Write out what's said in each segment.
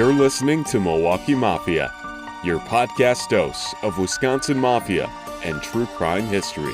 You're listening to Milwaukee Mafia, your podcast dose of Wisconsin Mafia and true crime history.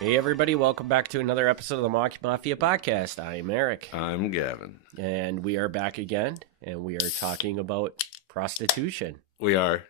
Hey everybody, welcome back to another episode of the Milwaukee Mafia podcast. I'm Eric. I'm Gavin. And we are back again, and we are talking about prostitution. We are.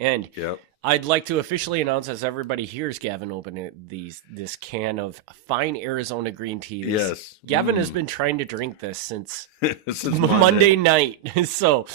And yep. I'd like to officially announce, as everybody hears Gavin open this can of fine Arizona green tea. Yes. Gavin has been trying to drink this since Monday night. So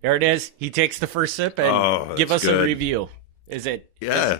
there it is. He takes the first sip and give us a review. Is it? Yeah.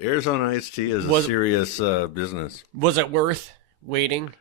Arizona iced tea is a serious business. Was it worth waiting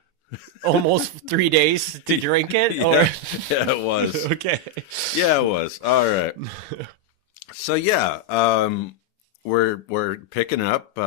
almost 3 days to drink it? Yeah, it was. Okay. Yeah, it was. All right. So we're picking up.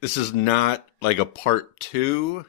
This is not like a part 2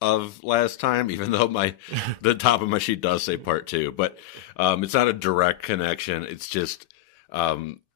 of last time, even though the top of my sheet does say part 2, but it's not a direct connection. It's just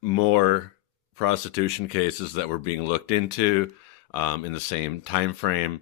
more prostitution cases that were being looked into in the same time frame.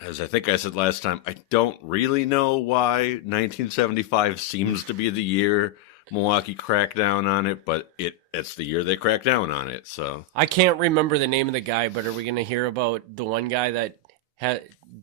As I think I said last time, I don't really know why 1975 seems to be the year Milwaukee cracked down on it, but it's the year they cracked down on it. So I can't remember the name of the guy, but are we going to hear about the one guy that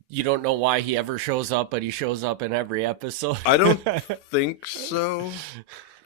you don't know why he ever shows up, but he shows up in every episode? I don't think so.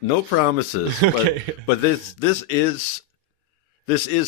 No promises, Okay. but this is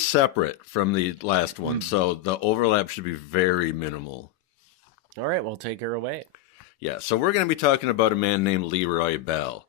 separate from the last one, so the overlap should be very minimal. All right, well, take her away. Yeah, so we're going to be talking about a man named Leroy Bell.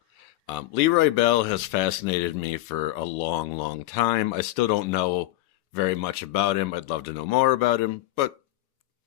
Leroy Bell has fascinated me for a long, long time. I still don't know very much about him. I'd love to know more about him, but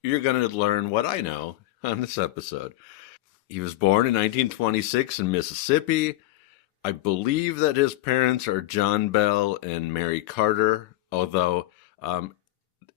you're going to learn what I know on this episode. He was born in 1926 in Mississippi. I believe that his parents are John Bell and Mary Carter, although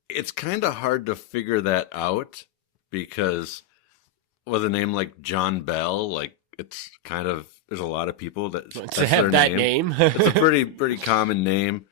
it's kind of hard to figure that out because with a name like John Bell, like it's kind of, there's a lot of people that to have that name. It's a pretty common name.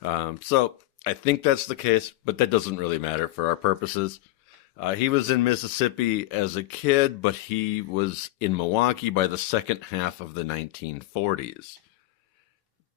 So I think that's the case, but that doesn't really matter for our purposes. He was in Mississippi as a kid, but he was in Milwaukee by the second half of the 1940s.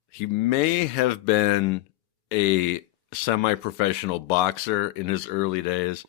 He may have been a semi-professional boxer in his early days.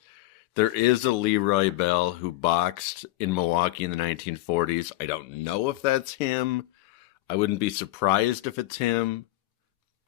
There is a Leroy Bell who boxed in Milwaukee in the 1940s. I don't know if that's him. I wouldn't be surprised if it's him.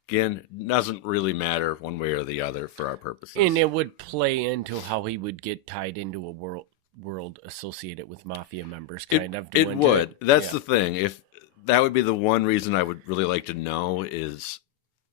Again, doesn't really matter one way or the other for our purposes. And it would play into how he would get tied into a world associated with mafia members, kind of. It would. That's the thing. If that would be the one reason I would really like to know is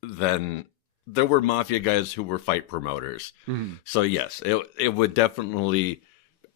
then there were mafia guys who were fight promoters. Mm-hmm. So yes, it would definitely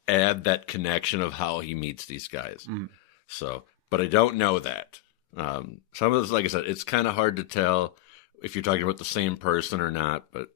add that connection of how he meets these guys. Mm-hmm. So, but I don't know that. Some of this, like I said, it's kind of hard to tell if you're talking about the same person or not, but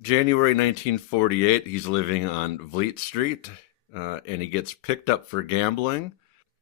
January 1948, he's living on Vliet Street, and he gets picked up for gambling.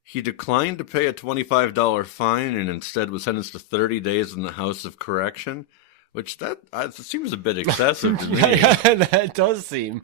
He declined to pay a $25 fine and instead was sentenced to 30 days in the House of Correction, which that seems a bit excessive to me. Yeah, that does seem.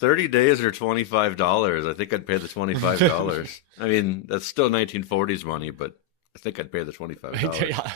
30 days or $25. I think I'd pay the $25. I mean, that's still 1940s money, but I think I'd pay the $25. Yeah.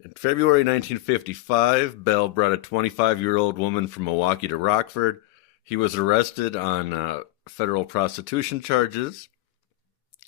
In February 1955, Bell brought a 25-year-old woman from Milwaukee to Rockford. He was arrested on federal prostitution charges.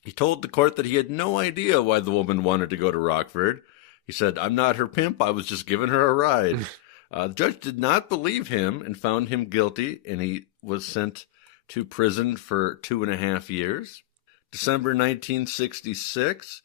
He told the court that he had no idea why the woman wanted to go to Rockford. He said, "I'm not her pimp. I was just giving her a ride." The judge did not believe him and found him guilty, and he was sent to prison for 2.5 years. December 1966.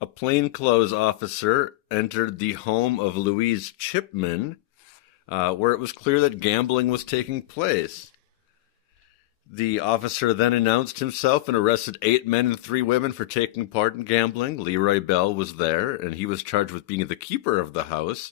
A plainclothes officer entered the home of Louise Chipman, where it was clear that gambling was taking place. The officer then announced himself and arrested 8 men and 3 women for taking part in gambling. Leroy Bell was there, and he was charged with being the keeper of the house,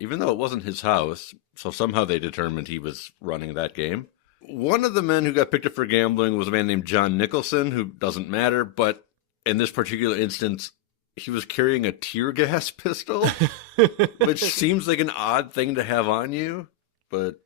even though it wasn't his house. So somehow they determined he was running that game. One of the men who got picked up for gambling was a man named John Nicholson, who doesn't matter, but in this particular instance, he was carrying a tear gas pistol, which seems like an odd thing to have on you, but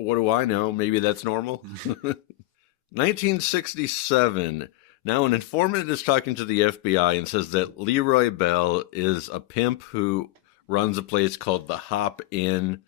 What do I know? Maybe that's normal. 1967. Now, an informant is talking to the FBI and says that Leroy Bell is a pimp who runs a place called the Hop Inn,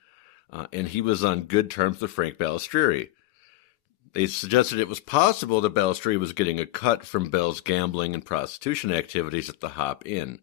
and he was on good terms with Frank Balistrieri. They suggested it was possible that Balistrieri was getting a cut from Bell's gambling and prostitution activities at the Hop Inn.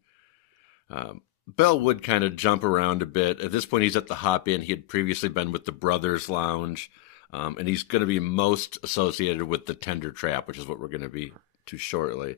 Bell would kind of jump around a bit. At this point, he's at the Hop Inn. He had previously been with the Brothers Lounge, and he's going to be most associated with the Tender Trap, which is what we're going to be to shortly.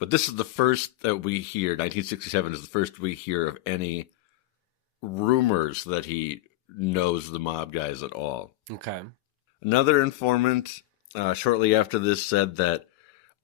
But this is the first that we hear. 1967 is the first we hear of any rumors that he knows the mob guys at all. Okay. Another informant shortly after this said that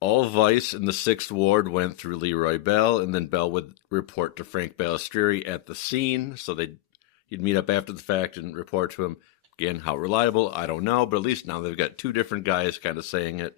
all vice in the 6th Ward went through Leroy Bell, and then Bell would report to Frank Balistrieri at the scene. So he'd meet up after the fact and report to him. Again, how reliable, I don't know, but at least now they've got two different guys kind of saying it.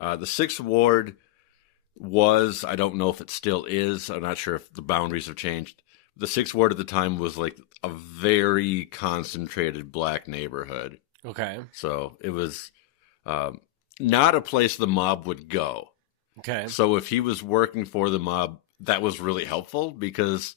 The 6th Ward was, I don't know if it still is, I'm not sure if the boundaries have changed. The 6th Ward at the time was like a very concentrated black neighborhood. Okay. So it was not a place the mob would go. Okay. So if he was working for the mob, that was really helpful because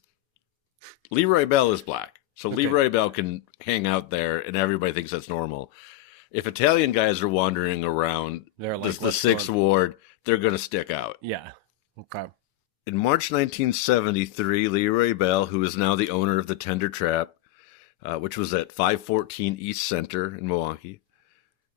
Leroy Bell is black. So Okay. Leroy Bell can hang out there and everybody thinks that's normal. If Italian guys are wandering around They're like, the "What's 6th going-" Ward, they're going to stick out. Yeah. Okay. In March 1973, Leroy Bell, who is now the owner of the Tender Trap, which was at 514 East Center in Milwaukee,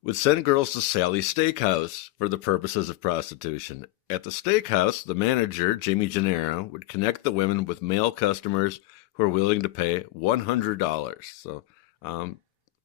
would send girls to Sally's Steakhouse for the purposes of prostitution. At the steakhouse, the manager, Jimmy Gennaro, would connect the women with male customers who are willing to pay $100. So,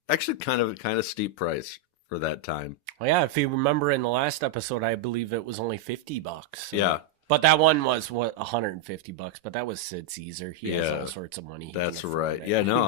actually kind of steep price for that time. Well, yeah, if you remember in the last episode, I believe it was only $50. So. Yeah. But that one was $150, but that was Sid Caesar. He has Yeah, all sorts of money. That's right. Yeah, no,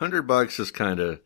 $100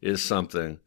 is something.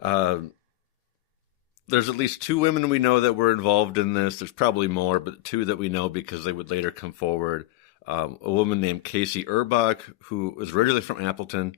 There's at least two women we know that were involved in this. There's probably more, but two that we know because they would later come forward. A woman named Casey Urbach, who was originally from Appleton,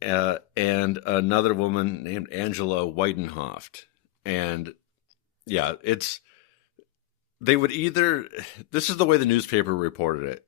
and another woman named Angela Weidenhoft. And yeah, they would either, this is the way the newspaper reported it,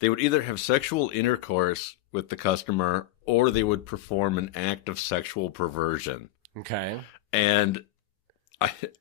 they would either have sexual intercourse with the customer or they would perform an act of sexual perversion. Okay. And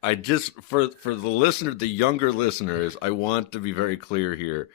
I just, for the younger listeners, I want to be very clear here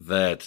that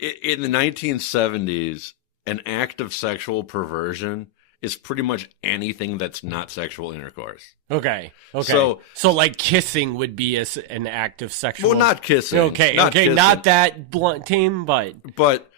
in the 1970s, an act of sexual perversion is pretty much anything that's not sexual intercourse. Okay. So like kissing would be an act of sexual. Well, not kissing. Okay. Kissing. Not that blunt team, but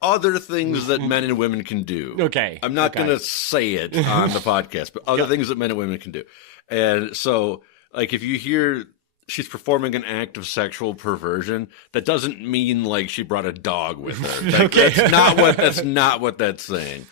other things that men and women can do. Okay. I'm not going to say it on the podcast, but other things that men and women can do. And so, like, if you hear she's performing an act of sexual perversion, that doesn't mean like she brought a dog with her. Like, Okay. That's not what that's saying.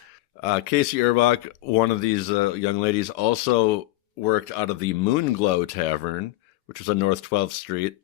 Casey Urbach, one of these young ladies, also worked out of the Moonglow Tavern, which was on North 12th Street,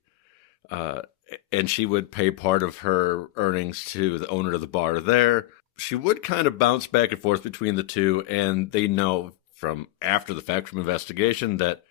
and she would pay part of her earnings to the owner of the bar there. She would kind of bounce back and forth between the two, and they know from after the fact, from investigation, that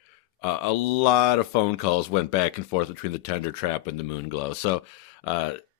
a lot of phone calls went back and forth between the Tender Trap and the Moonglow. So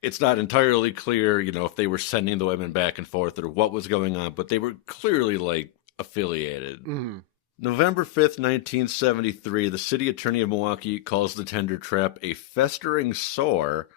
it's not entirely clear, if they were sending the women back and forth or what was going on, but they were clearly like affiliated. Mm-hmm. November 5th, 1973, the city attorney of Milwaukee calls the Tender Trap a festering sore.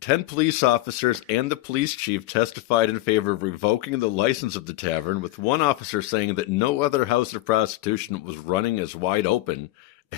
10 police officers and the police chief testified in favor of revoking the license of the tavern, with one officer saying that no other house of prostitution was running as wide open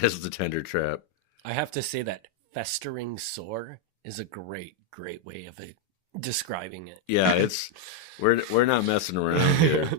as the Tender Trap. I have to say that festering sore is a great way of describing it. Yeah, we're not messing around here.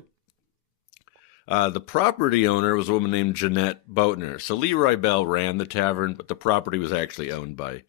The property owner was a woman named Jeanette Boatner. So Leroy Bell ran the tavern, but the property was actually owned by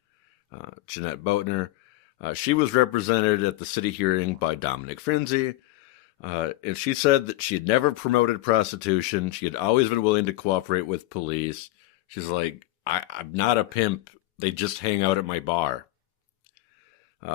Jeanette Boatner. She was represented at the city hearing by Dominic Frinzi, and she said that she had never promoted prostitution. She had always been willing to cooperate with police. She's like, I'm not a pimp. They just hang out at my bar.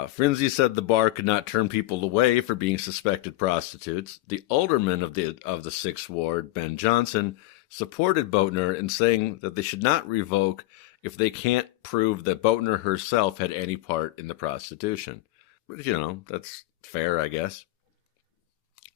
Frenzy said the bar could not turn people away for being suspected prostitutes. The alderman of the 6th Ward, Ben Johnson, supported Boatner in saying that they should not revoke if they can't prove that Boatner herself had any part in the prostitution. But, that's fair, I guess.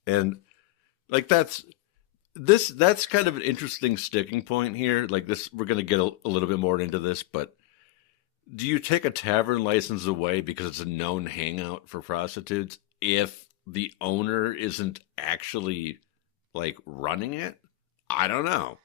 And, that's kind of an interesting sticking point here. We're going to get a little bit more into this, but do you take a tavern license away because it's a known hangout for prostitutes if the owner isn't actually, running it? I don't know.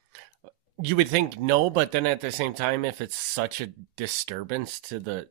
You would think no, but then at the same time, if it's such a disturbance to the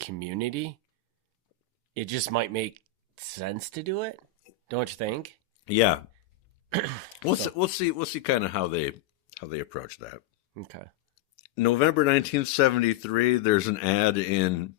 community, it just might make sense to do it. Don't you think? Yeah. We'll see kind of how they approach that. Okay. November 1973, there's an ad in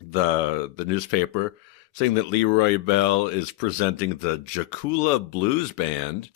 the newspaper saying that Leroy Bell is presenting the Jacula Blues Band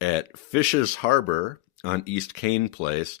at Fish's Harbor on East Kane Place.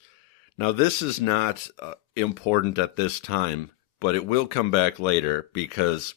Now, this is not important at this time, but it will come back later because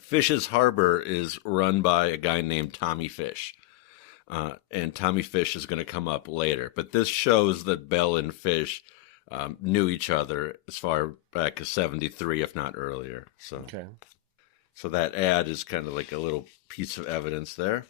Fish's Harbor is run by a guy named Tommy Fish. And Tommy Fish is going to come up later. But this shows that Bell and Fish knew each other as far back as 73, if not earlier. So that ad is kind of like a little piece of evidence there.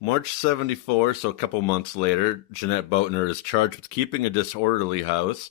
March 74, so a couple months later, Jeanette Boatner is charged with keeping a disorderly house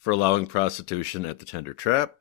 for allowing prostitution at the Tender Trap.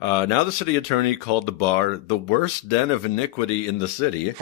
Now the city attorney called the bar the worst den of iniquity in the city.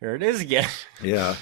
There it is again. Yeah.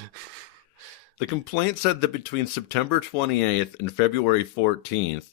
The complaint said that between September 28th and February 14th,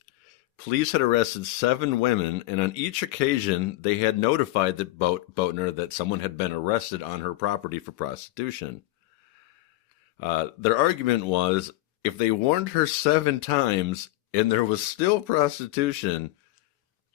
police had arrested 7 women, and on each occasion, they had notified Boatner that someone had been arrested on her property for prostitution. Their argument was, if they warned her 7 times and there was still prostitution,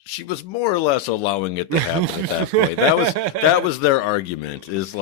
she was more or less allowing it to happen at that point. That was their argument, is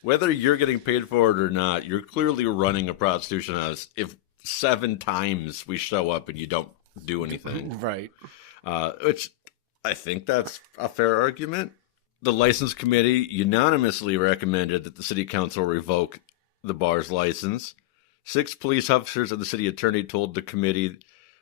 whether you're getting paid for it or not, you're clearly running a prostitution house if 7 times we show up and you don't do anything. Right. Which I think that's a fair argument. The license committee unanimously recommended that the city council revoke the bar's license. 6 police officers and the city attorney told the committee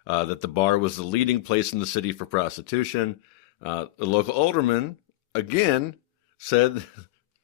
that the bar was the leading place in the city for prostitution. The local alderman, again, said,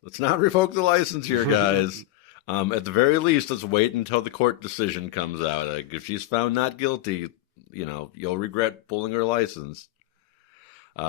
let's not revoke the license here, guys. At the very least, let's wait until the court decision comes out. If she's found not guilty, you'll regret pulling her license.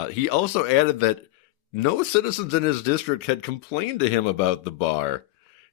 He also added that no citizens in his district had complained to him about the bar.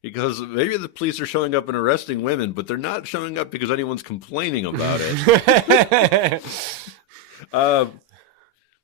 Because maybe the police are showing up and arresting women, but they're not showing up because anyone's complaining about it.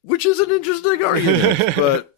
Which is an interesting argument, but,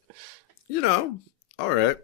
all right.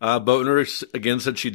Boatner again said she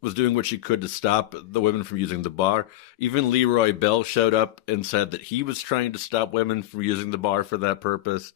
was doing what she could to stop the women from using the bar. Even Leroy Bell showed up and said that he was trying to stop women from using the bar for that purpose.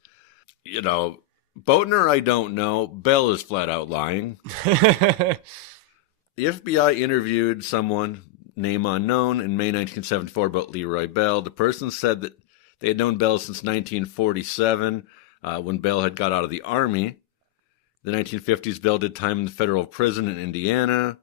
Boatner, I don't know. Bell is flat out lying. The FBI interviewed someone, name unknown, in May 1974 about Leroy Bell. The person said that they had known Bell since 1947, when Bell had got out of the Army. The 1950s, Bell did time in the federal prison in Indiana.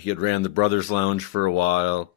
He had ran the Brothers Lounge for a while.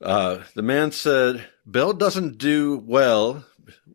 The man said, Bell doesn't do well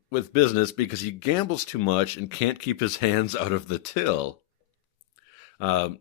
with business because he gambles too much and can't keep his hands out of the till.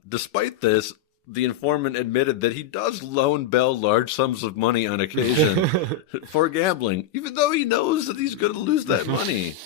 Despite this, the informant admitted that he does loan Bell large sums of money on occasion for gambling, even though he knows that he's going to lose that money.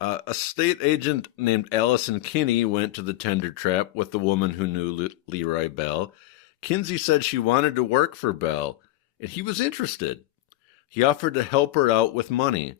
A state agent named Allison Kinney went to the Tender Trap with the woman who knew Leroy Bell. Kinsey said she wanted to work for Bell, and he was interested. He offered to help her out with money.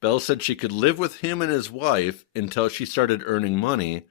Bell said she could live with him and his wife until she started earning money,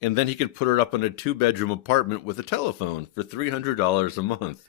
and then he could put her up in a 2-bedroom apartment with a telephone for $300 a month.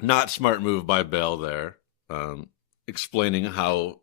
Not smart move by Bell there, explaining how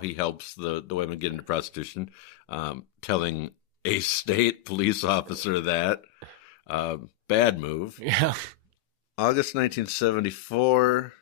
he helps the women get into prostitution, telling a state police officer that. Bad move. Yeah. August 1974,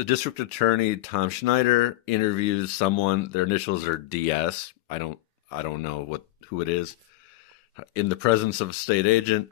The district attorney, Tom Schneider, interviews someone. Their initials are DS. I don't know who it is. In the presence of a state agent,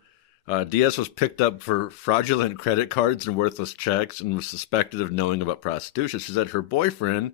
DS was picked up for fraudulent credit cards and worthless checks and was suspected of knowing about prostitution. She said her boyfriend,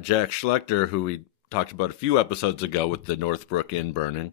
Jack Schlechter, who we talked about a few episodes ago with the Northbrook Inn burning,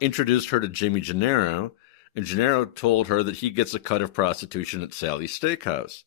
introduced her to Jimmy Gennaro, and Gennaro told her that he gets a cut of prostitution at Sally's Steakhouse.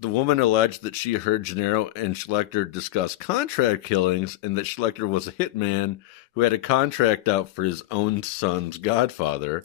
The woman alleged that she heard Gennaro and Schlechter discuss contract killings and that Schlechter was a hitman who had a contract out for his own son's godfather.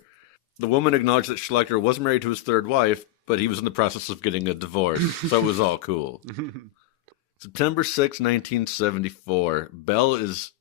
The woman acknowledged that Schlechter was married to his third wife, but he was in the process of getting a divorce, so it was all cool. September 6, 1974, Bell is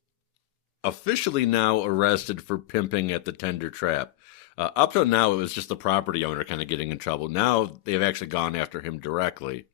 officially now arrested for pimping at the Tender Trap. Up till now, it was just the property owner kind of getting in trouble. Now they've actually gone after him directly.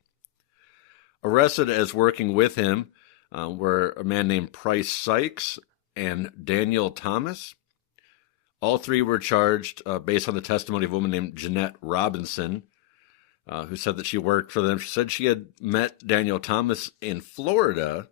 Arrested as working with him were a man named Price Sykes and Daniel Thomas. All three were charged based on the testimony of a woman named Jeanette Robinson, who said that she worked for them. She said she had met Daniel Thomas in Florida,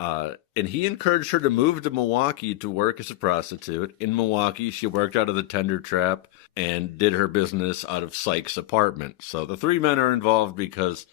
and he encouraged her to move to Milwaukee to work as a prostitute. In Milwaukee, she worked out of the Tender Trap and did her business out of Sykes' apartment. So the three men are involved because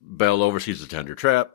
Bell oversees the Tender Trap,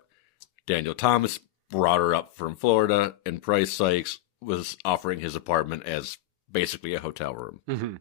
Daniel Thomas brought her up from Florida, and Price Sykes was offering his apartment as basically a hotel room. Mm-hmm.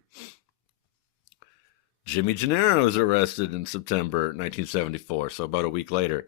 Jimmy Gennaro was arrested in September 1974, so about a week later,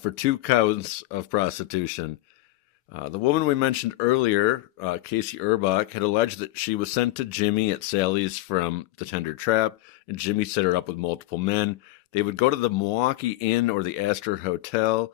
for 2 counts of prostitution. The woman we mentioned earlier, Casey Urbach, had alleged that she was sent to Jimmy at Sally's from the Tender Trap, and Jimmy set her up with multiple men. They would go to the Milwaukee Inn or the Astor Hotel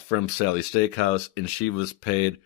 from Sally's Steakhouse, and she was paid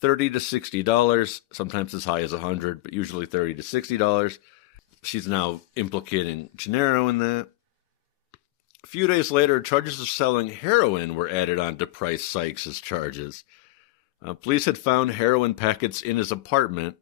$30 to $60, sometimes as high as $100, but usually $30 to $60. She's now implicating Gennaro in that. A few days later, charges of selling heroin were added on to Price Sykes' charges. Police had found heroin packets in his apartment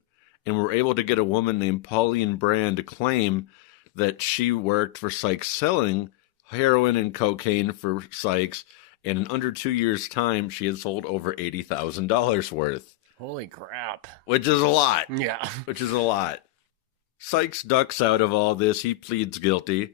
and were able to get a woman named Pauline Brand to claim that she worked for Sykes selling heroin and cocaine for Sykes, and in under 2 years' time, she had sold over $80,000 worth. Holy crap. Which is a lot. Yeah. Which is a lot. Sykes ducks out of all this. He pleads guilty.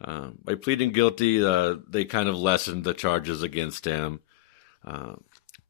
By pleading guilty, they kind of lessened the charges against him.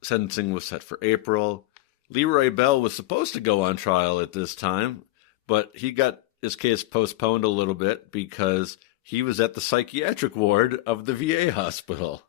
Sentencing was set for April. Leroy Bell was supposed to go on trial at this time, but he got his case postponed a little bit because he was at the psychiatric ward of the VA hospital.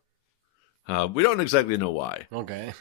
We don't exactly know why. Okay.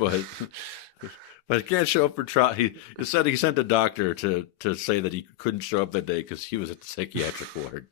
But he can't show up for trial. He said he sent a doctor to say that he couldn't show up that day because he was at the psychiatric ward.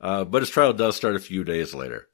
But his trial does start a few days later.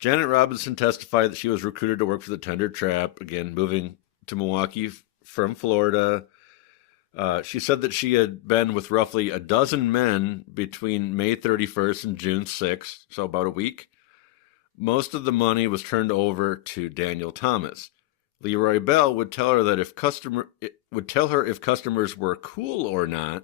Janet Robinson testified that she was recruited to work for the Tender Trap, again, moving to Milwaukee from Florida. She said that she had been with roughly a dozen men between May 31st and June 6th, so about a week. Most of the money was turned over to Daniel Thomas. Leroy Bell would tell her if customers were cool or not,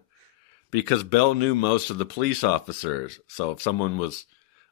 because Bell knew most of the police officers. So if someone was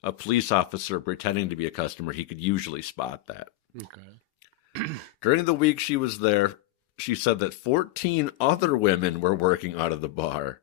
a police officer pretending to be a customer, he could usually spot that. Okay. During the week she was there, she said that 14 other women were working out of the bar.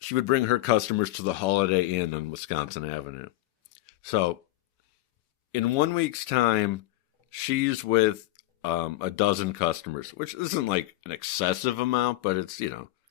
She would bring her customers to the Holiday Inn on Wisconsin Avenue. So, in 1 week's time, she's with a dozen customers, which isn't like an excessive amount, but it's,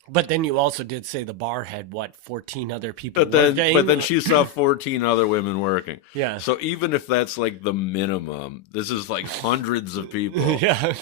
But then you also did say the bar had, 14 other people But working? then she saw 14 other women working. Yeah. So even if that's like the minimum, this is like hundreds of people. Yeah.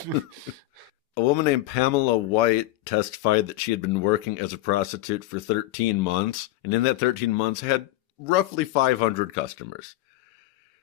A woman named Pamela White testified that she had been working as a prostitute for 13 months, and in that 13 months had roughly 500 customers.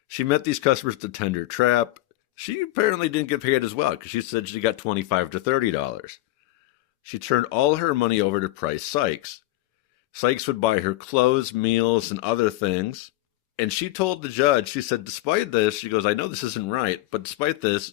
She met these customers at the Tender Trap. She apparently didn't get paid as well, because she said she got $25 to $30. She turned all her money over to Price Sykes. Sykes would buy her clothes, meals, and other things. And she told the judge, she said, despite this, she goes, I know this isn't right, but despite this,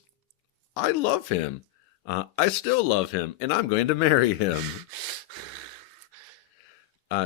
I love him. I still love him, and I'm going to marry him.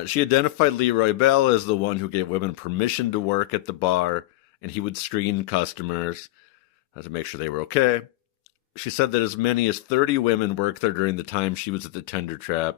She identified Leroy Bell as the one who gave women permission to work at the bar, and he would screen customers to make sure they were okay. She said that as many as 30 women worked there during the time she was at the Tender Trap,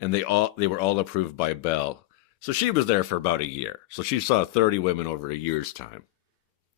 and they were all approved by Bell. So she was there for about a year. So she saw 30 women over a year's time.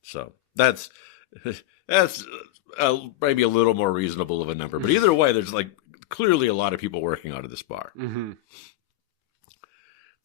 So that's maybe a little more reasonable of a number. But either way, there's like clearly a lot of people working out of this bar. Mm-hmm.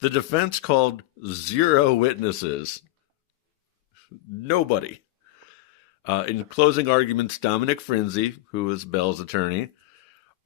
The defense called 0 witnesses. Nobody. In closing arguments, Dominic Frinzi, who was Bell's attorney,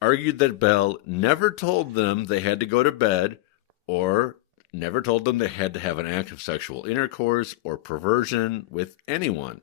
argued that Bell never told them they had to go to bed or never told them they had to have an act of sexual intercourse or perversion with anyone,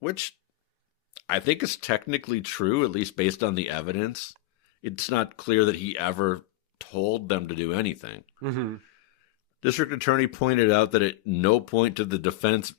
which I think is technically true, at least based on the evidence. It's not clear that he ever told them to do anything. Mm-hmm. District Attorney pointed out that at no point did the defense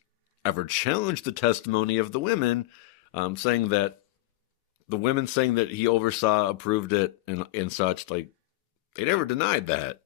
ever challenge the testimony of the women, saying that the women saying that he oversaw, approved it, and such, like, they never denied that.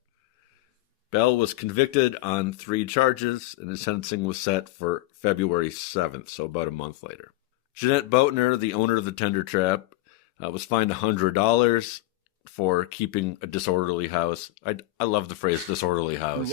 Bell was convicted on 3 charges, and his sentencing was set for February 7th, so about a month later. Jeanette Boatner, the owner of the Tender Trap, was fined $100 for keeping a disorderly house. I love the phrase disorderly house.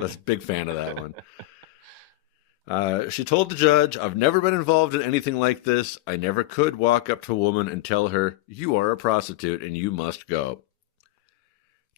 That's a big fan of that one. She told the judge, "I've never been involved in anything like this. I never could walk up to a woman and tell her, 'You are a prostitute and you must go.'"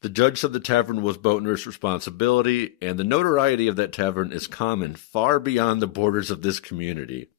The judge said the tavern was Boatner's responsibility, and the notoriety of that tavern is common far beyond the borders of this community.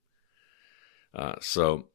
So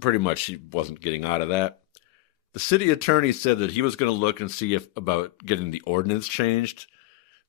pretty much she wasn't getting out of that. The city attorney said that he was going to look and see about getting the ordinance changed,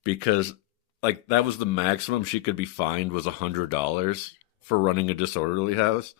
because like that was the maximum she could be fined was $100 for running a disorderly house.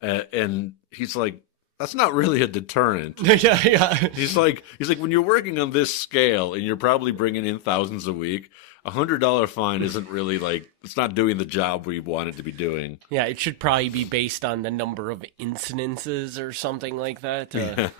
And he's like, that's not really a deterrent. yeah. He's like, when you're working on this scale and you're probably bringing in thousands a week, $100 fine isn't really like, it's not doing the job we want it to be doing. Yeah, it should probably be based on the number of incidences or something like that. Yeah.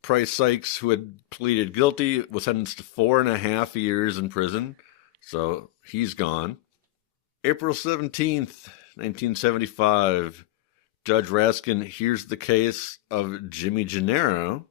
Price Sykes, who had pleaded guilty, was sentenced to 4.5 years in prison. So he's gone. April 17th, 1975, Judge Raskin hears the case of Jimmy Gennaro.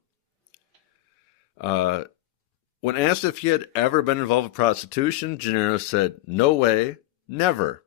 When asked if he had ever been involved with prostitution, Gennaro said, "No way, never."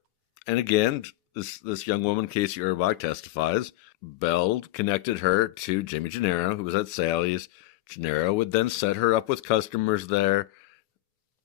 And again, this young woman, Casey Urbach, testifies. Bell connected her to Jimmy Gennaro, who was at Sally's. Gennaro would then set her up with customers there.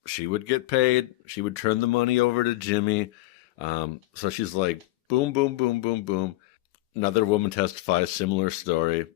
She would get paid. She would turn the money over to Jimmy. So she's like, boom, boom, boom, boom, boom. Another woman testifies, similar story.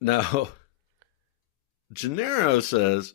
Now, Gennaro says,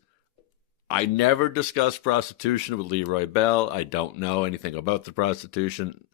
"I never discussed prostitution with Leroy Bell. I don't know anything about the prostitution."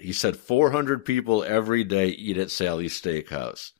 He said 400 people every day eat at Sally's Steakhouse.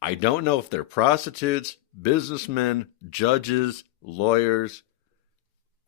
"I don't know if they're prostitutes, businessmen, judges, lawyers.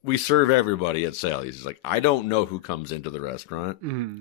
We serve everybody at Sally's." He's like, "I don't know who comes into the restaurant." Mm-hmm.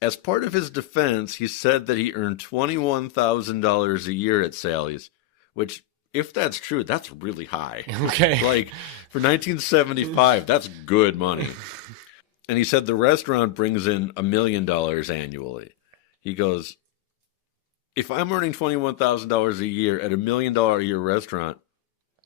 As part of his defense, he said that he earned $21,000 a year at Sally's, which, if that's true, that's really high. Okay. Like, for 1975, that's good money. And he said the restaurant brings in $1 million annually. He goes, "If I'm earning $21,000 a year at $1 million a year restaurant,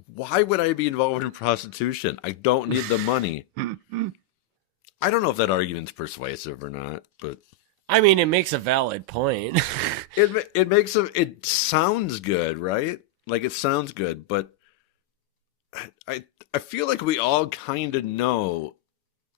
why would I be involved in prostitution? I don't need the money." I don't know if that argument's persuasive or not, but I mean, it makes a valid point. it sounds good, right? Like, it sounds good, but I feel like we all kind of know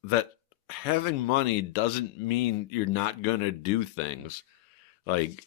that having money doesn't mean you're not going to do things. Like,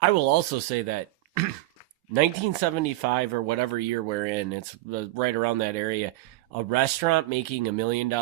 I will also say that 1975 or whatever year we're in, it's right around that area, a restaurant making $1 million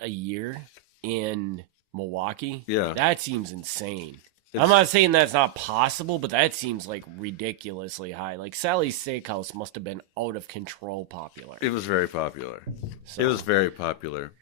a year in Milwaukee, yeah, that seems insane. I'm not saying that's not possible, but that seems like ridiculously high. Like, Sally's Steakhouse must have been out of control popular. It was very popular. So. It was very popular.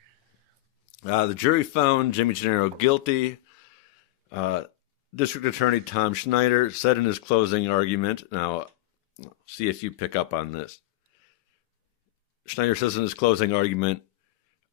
The jury found Jimmy Gennaro guilty. District Attorney Tom Schneider said in his closing argument, now, See if you pick up on this. Schneider says in his closing argument,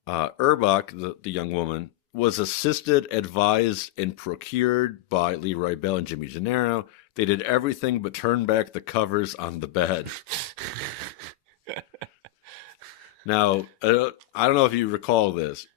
Erbach, the young woman, was assisted, advised, and procured by Leroy Bell and Jimmy Gennaro. They did everything but turn back the covers on the bed. Now, I don't know if you recall this,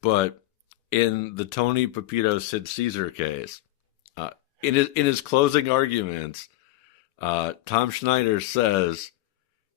but in the Tony Pepito Sid Caesar case, in his closing arguments, Tom Schneider says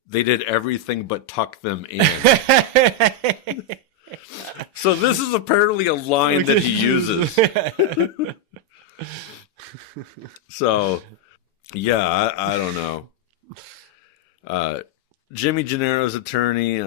they did everything but tuck them in. So this is apparently a line that he uses. So, yeah, I don't know. Jimmy Gennaro's attorney,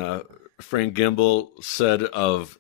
Frank Gimbel, said of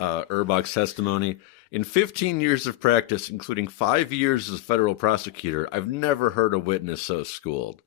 Erbach's testimony, in 15 years of practice, including 5 years as a federal prosecutor, I've never heard a witness so schooled.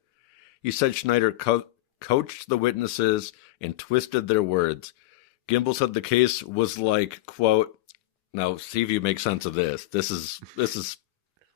He said Schneider coached the witnesses and twisted their words. Gimbel said the case was like, quote, now see if you make sense of this. This is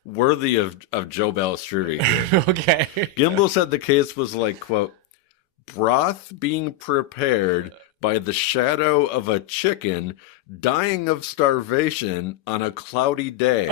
worthy of Joe Balestrieri here. Okay. Gimbel said the case was like, quote, broth being prepared by the shadow of a chicken dying of starvation on a cloudy day.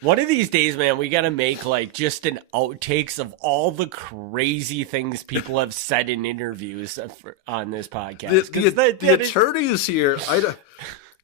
One of these days, man, we got to make like just an outtakes of all the crazy things people have said in interviews on this podcast. The attorneys here,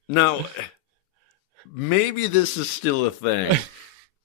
now, maybe this is still a thing,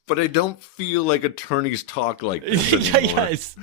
but I don't feel like attorneys talk like this anymore. Yes.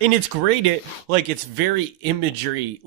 And it's great. It's very imagery,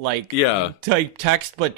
type text, but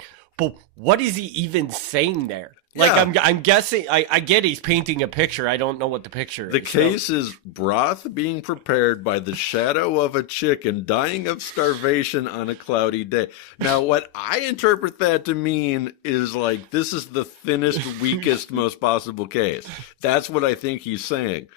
what is he even saying there? I'm guessing, I get he's painting a picture. I don't know what the picture is. The case is broth being prepared by the shadow of a chicken dying of starvation on a cloudy day. Now, what I interpret that to mean is like, this is the thinnest, weakest, most possible case. That's what I think he's saying.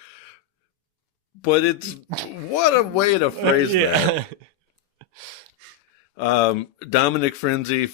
But what a way to phrase that. Dominic Frenzy,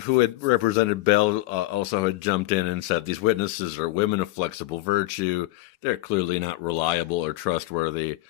who had represented Bell, also had jumped in and said these witnesses are women of flexible virtue. They're clearly not reliable or trustworthy.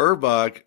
Erbach,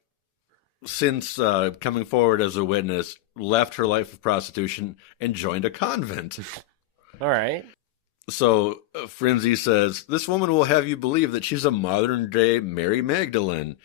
since coming forward as a witness, left her life of prostitution and joined a convent. All right. So Frenzy says, this woman will have you believe that she's a modern-day Mary Magdalene.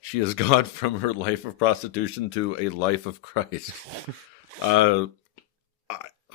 She has gone from her life of prostitution to a life of Christ.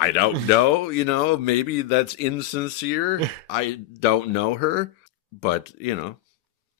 I don't know, maybe that's insincere. I don't know her, but,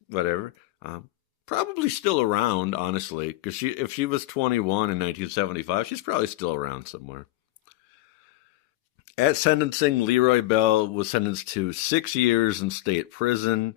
whatever. Probably still around, honestly, because if she was 21 in 1975, she's probably still around somewhere. At sentencing, Leroy Bell was sentenced to 6 years in state prison.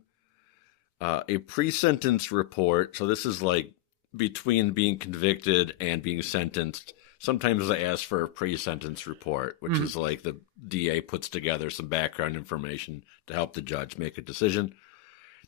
A pre-sentence report, so this is like between being convicted and being sentenced. Sometimes they ask for a pre-sentence report, which is like the DA puts together some background information to help the judge make a decision.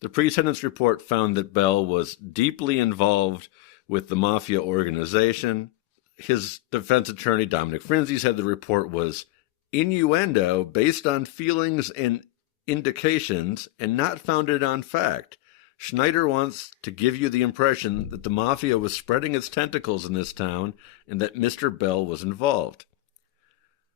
The pre-sentence report found that Bell was deeply involved with the mafia organization. His defense attorney, Dominic Frenzy, said the report was innuendo based on feelings and indications and not founded on fact. Schneider wants to give you the impression that the mafia was spreading its tentacles in this town and that Mr. Bell was involved.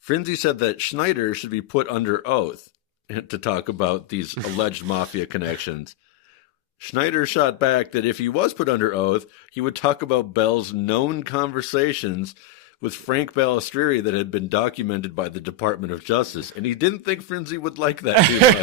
Frenzy said that Schneider should be put under oath to talk about these alleged mafia connections. Schneider shot back that if he was put under oath, he would talk about Bell's known conversations with Frank Balestrieri that had been documented by the Department of Justice, and he didn't think Frenzy would like that too much.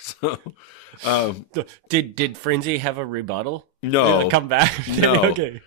So, did Frenzy have a rebuttal? No. Come back? No. Okay.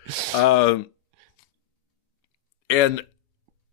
And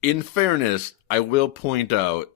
in fairness, I will point out,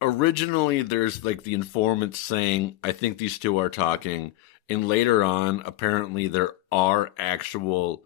originally there's like the informant saying, I think these two are talking, and later on, apparently there are actual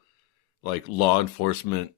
like law enforcement,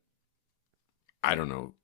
I don't know,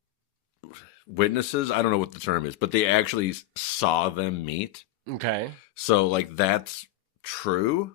witnesses, I don't know what the term is, but they actually saw them meet. Okay. So like that's true.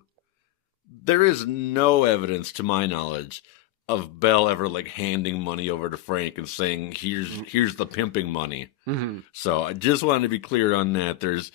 There is no evidence to my knowledge of Bell ever like handing money over to Frank and saying, here's the pimping money. Mm-hmm. So I just wanted to be clear on that. There's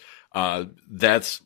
that's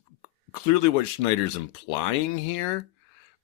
clearly what Schneider's implying here,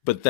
but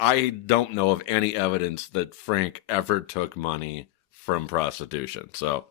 I don't know of any evidence that Frank ever took money from prostitution. So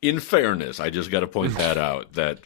in fairness, I just got to point that out, that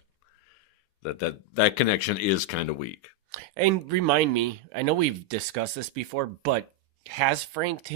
connection is kind of weak. And remind me, I know we've discussed this before, but has Frank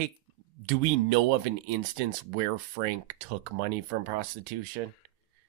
do we know of an instance where Frank took money from prostitution?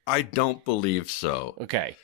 I don't believe so. Okay.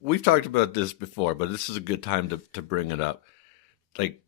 We've talked about this before, but this is a good time to bring it up. Like,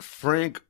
Frank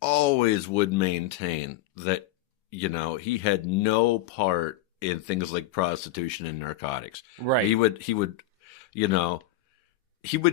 always would maintain that, he had no part in things like prostitution and narcotics. Right. He would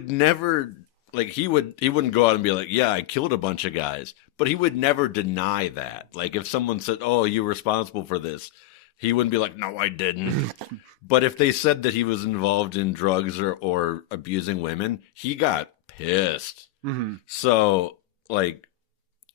never, like, he wouldn't go out and be like, yeah, I killed a bunch of guys, but he would never deny that. Like, if someone said, oh, you're responsible for this, he wouldn't be like, no, I didn't. But if they said that he was involved in drugs or abusing women, he got pissed. Mm-hmm. So, like,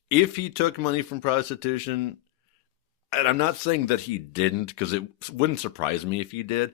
if he took money from prostitution, and I'm not saying that he didn't, because it wouldn't surprise me if he did,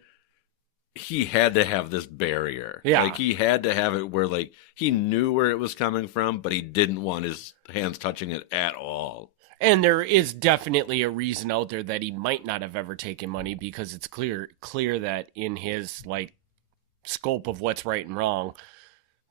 he had to have this barrier. Yeah. Like, he had to have it where, like, he knew where it was coming from, but he didn't want his hands touching it at all. And there is definitely a reason out there that he might not have ever taken money, because it's clear that in his, like, scope of what's right and wrong,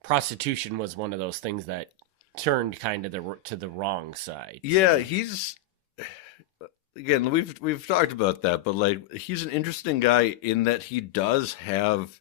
prostitution was one of those things that turned kind of to the wrong side. Yeah, again, we've talked about that, but like, he's an interesting guy in that he does have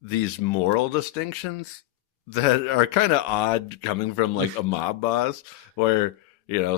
these moral distinctions that are kind of odd coming from like a mob boss, where,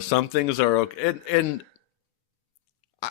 some things are okay. And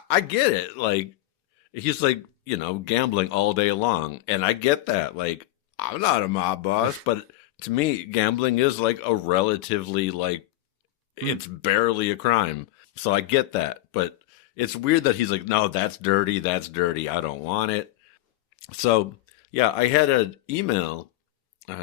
I get it. Like, he's like, gambling all day long. And I get that. Like, I'm not a mob boss, but to me, gambling is like a relatively, like, it's barely a crime. So I get that. But it's weird that he's like, no, that's dirty. I don't want it. So, yeah, I had an email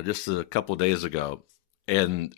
just a couple days ago, and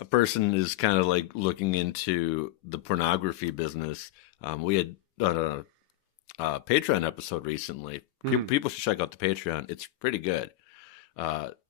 a person is kind of like looking into the pornography business. We had done a Patreon episode recently. People should check out the Patreon. It's pretty good.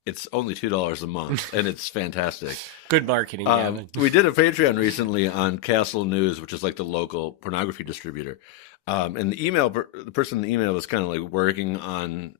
It's only $2 a month, and it's fantastic. Good marketing, Gavin. We did a Patreon recently on Castle News, which is like the local pornography distributor. And the person in the email was kind of like working on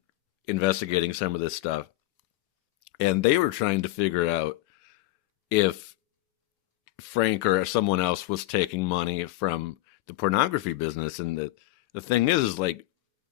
investigating some of this stuff. And they were trying to figure out if Frank or someone else was taking money from the pornography business. And the thing is like,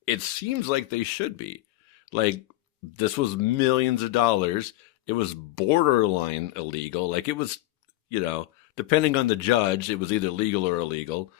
it seems like they should be. Like, this was millions of dollars. It was borderline illegal. Like, it was, depending on the judge, it was either legal or illegal.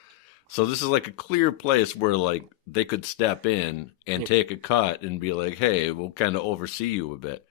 So this is like a clear place where like they could step in and take a cut and be like, hey, we'll kind of oversee you a bit.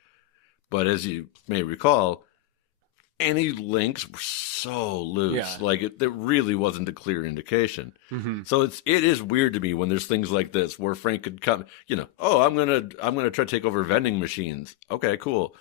But as you may recall, any links were so loose. Yeah. Like, there really wasn't a clear indication. Mm-hmm. So it is weird to me when there's things like this where Frank could come, oh, I'm gonna try to take over vending machines. Okay, cool.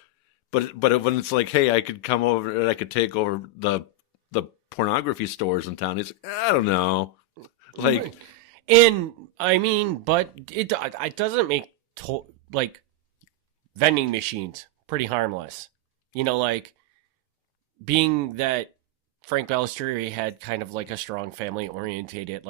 But when it's like, hey, I could come over and I could take over the pornography stores in town, he's like, I don't know. Like, and I mean, but it doesn't make like vending machines pretty harmless. Like, being that Frank Balistrieri had kind of like a strong family-orientated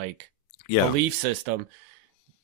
belief system,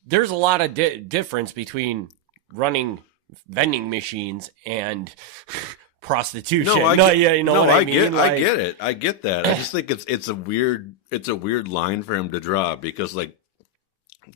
there's a lot of difference between running vending machines and prostitution. I get it. I get that. I just think it's a weird line for him to draw, because like,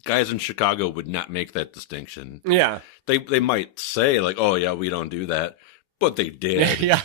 guys in Chicago would not make that distinction. Yeah. They might say like, oh yeah, we don't do that. But they did. Yeah.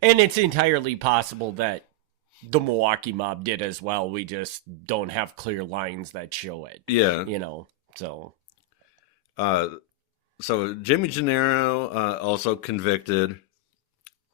And it's entirely possible that the Milwaukee mob did as well. We just don't have clear lines that show it. Yeah. So. So Jimmy Gennaro also convicted,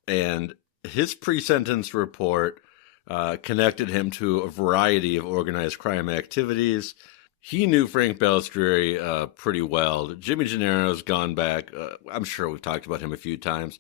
and his pre-sentence report connected him to a variety of organized crime activities. He knew Frank Balistrieri pretty well. Jimmy Gennaro's gone back. I'm sure we've talked about him a few times.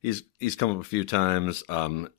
He's come up a few times.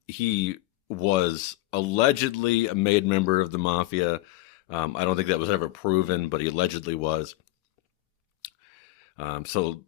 He was allegedly a made member of the mafia. I don't think that was ever proven, but he allegedly was. So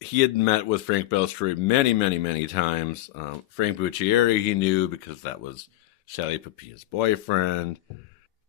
he had met with Frank Belstrade many, many, many times. Frank Buccieri he knew because that was Sally Papilla's boyfriend.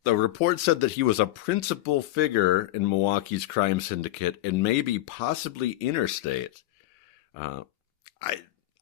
The report said that he was a principal figure in Milwaukee's crime syndicate and maybe possibly interstate.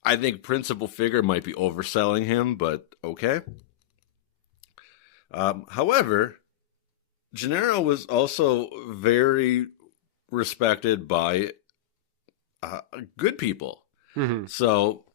I think principal figure might be overselling him, but okay. However, Gennaro was also very respected by good people. Mm-hmm. So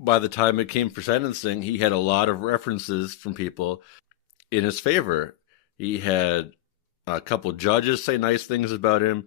by the time it came for sentencing, he had a lot of references from people in his favor. He had a couple judges say nice things about him.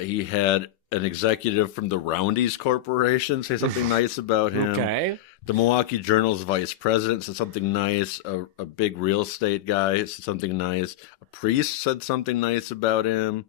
He had an executive from the Roundy's Corporation say something nice about him. Okay. The Milwaukee Journal's vice president said something nice. A big real estate guy said something nice. A priest said something nice about him.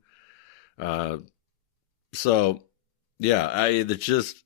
So, yeah, it's just,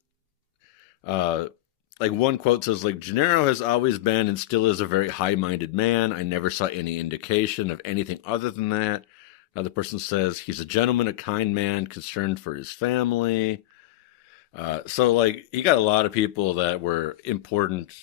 like one quote says, like, Gennaro has always been and still is a very high-minded man. I never saw any indication of anything other than that. Another person says he's a gentleman, a kind man, concerned for his family. So, like, he got a lot of people that were important,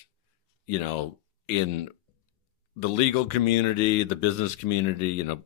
you know, in the legal community, the business community, you know,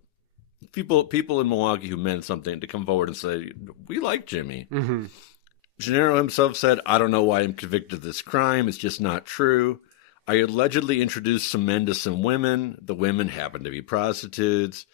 people in Milwaukee who meant something to come forward and say, we like Jimmy. Mm-hmm. Gennaro himself said, I don't know why I'm convicted of this crime. It's just not true. I allegedly introduced some men to some women. The women happened to be prostitutes.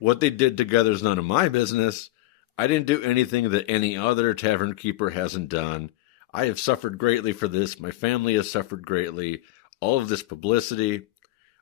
What they did together is none of my business. I didn't do anything that any other tavern keeper hasn't done. I have suffered greatly for this. My family has suffered greatly. All of this publicity.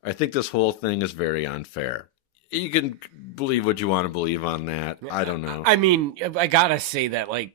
I think this whole thing is very unfair. You can believe what you want to believe on that. I don't know. I mean, I gotta say that, like,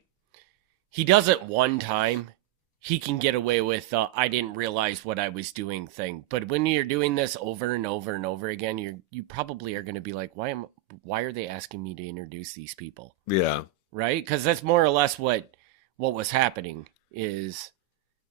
he does it one time, he can get away with I didn't realize what I was doing thing. But when you're doing this over and over and over again, you probably are going to be like, why are they asking me to introduce these people? Yeah. Right? Because that's more or less what was happening is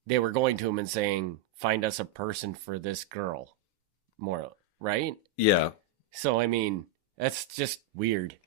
they were going to him and saying, find us a person for this girl. More, right? Yeah. So, I mean, that's just weird.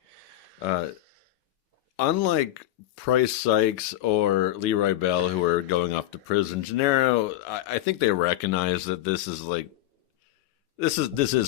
Unlike Price Sykes or Leroy Bell, who are going off to prison, Gennaro, I think they recognize that this is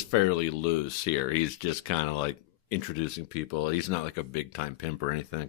fairly loose here. He's just kind of like introducing people. He's not like a big time pimp or anything.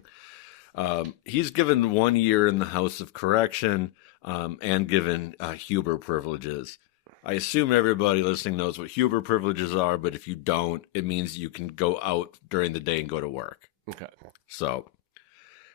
He's given 1 year in the House of Correction and given Huber privileges. I assume everybody listening knows what Huber privileges are, but if you don't, it means you can go out during the day and go to work. Okay. So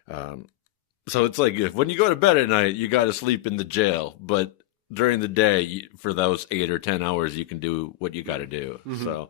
it's like when you go to bed at night, you got to sleep in the jail, but during the day, for those 8 or 10 hours, you can do what you got to do. Mm-hmm. So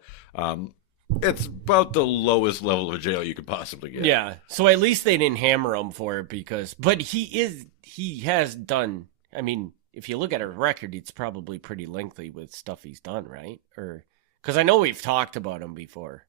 it's about the lowest level of jail you could possibly get. Yeah. So at least they didn't hammer him for it but he has done. I mean, if you look at her record, it's probably pretty lengthy with stuff he's done, right? Or because I know we've talked about him before.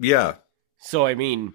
Yeah. So, I mean,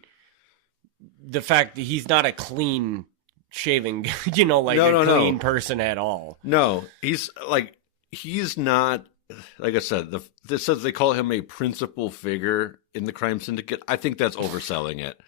the fact that he's not a clean shaving, clean person at all. No, he's not, like I said, this says they call him a principal figure in the crime syndicate. I think that's overselling it.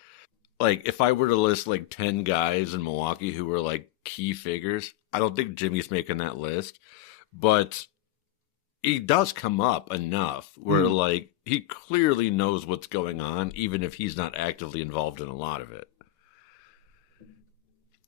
Like, if I were to list like 10 guys in Milwaukee who were like key figures, I don't think Jimmy's making that list, but he does come up enough where like he clearly knows what's going on, even if he's not actively involved in a lot of it.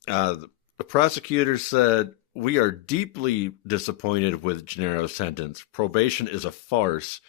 The prosecutor said, "We are deeply disappointed with Gennaro's sentence. Probation is a farce.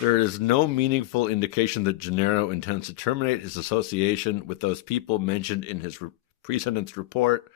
There is no meaningful indication that Gennaro intends to terminate his association with those people mentioned in his pre-sentence report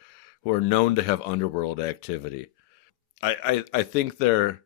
who are known to have underworld activity." I think the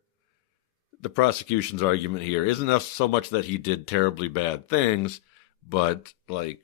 prosecution's argument here isn't so much that he did terribly bad things, but like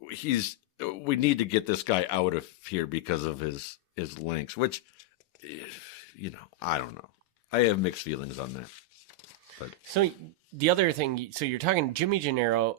we need to get this guy out of here because of his links, which, I don't know. I have mixed feelings on that. But. So the other thing, so you're talking Jimmy Gennaro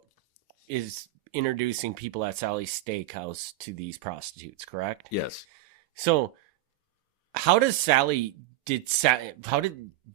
is introducing people at Sally's Steakhouse to these prostitutes, correct? Yes. So How does do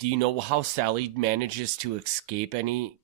you know how Sally manages to escape any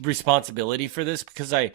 responsibility for this? Because I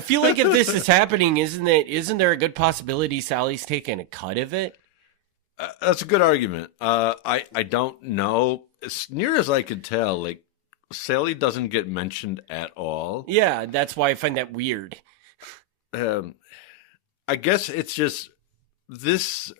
feel like if this is happening, isn't there a good possibility Sally's taking a cut of it? That's a good argument. I don't know. As near as I could tell, like, Sally doesn't get mentioned at all. Yeah, that's why I find that weird. I guess it's just this.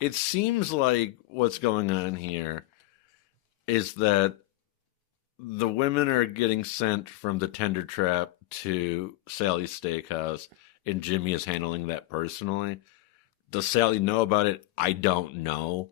It seems like what's going on here is that the women are getting sent from the tender trap to Sally's steakhouse, and Jimmy is handling that personally. Does Sally know about it? I don't know.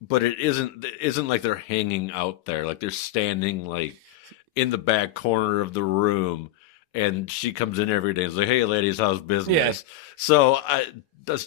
But it isn't like they're hanging out there. Like, they're standing, like, in the back corner of the room, and she comes in every day and is like, "Hey, ladies, how's business?" Yeah. So,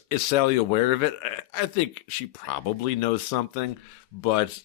is Sally aware of it? I think she probably knows something, but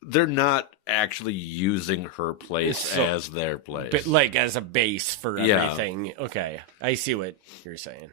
they're not actually using her place as their place. But like as a base for everything. Yeah. Okay, I see what you're saying.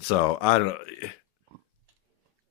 So, I don't know.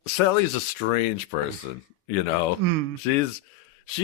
Sally's a strange person, you know. She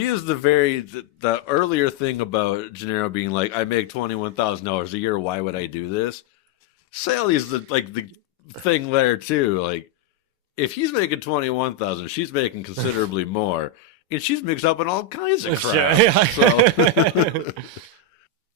is the earlier thing about Gennaro being like, "I make $21,000 a year. Why would I do this?" Sally's the thing there too. Like, if he's making 21,000, she's making considerably more, and she's mixed up in all kinds of crap. So,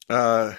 a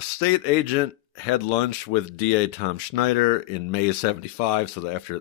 state agent had lunch with DA Tom Schneider in May of '75. So after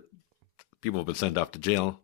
people have been sent off to jail.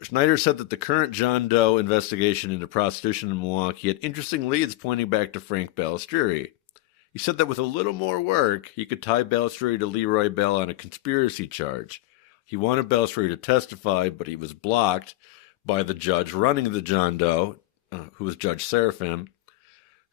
Schneider said that the current John Doe investigation into prostitution in Milwaukee had interesting leads pointing back to Frank Balistrieri. He said that with a little more work, he could tie Balistrieri to Leroy Bell on a conspiracy charge. He wanted Balistrieri to testify, but he was blocked by the judge running the John Doe, who was Judge Seraphim,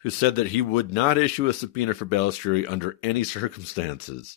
who said that he would not issue a subpoena for Balistrieri under any circumstances.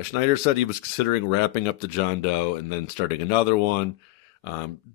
Schneider said he was considering wrapping up the John Doe and then starting another one,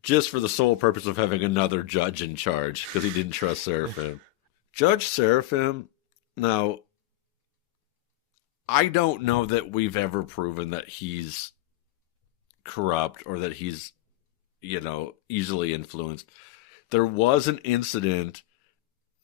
just for the sole purpose of having another judge in charge, because he didn't trust Seraphim. Judge Seraphim, now, I don't know that we've ever proven that he's corrupt or that he's, easily influenced. There was an incident,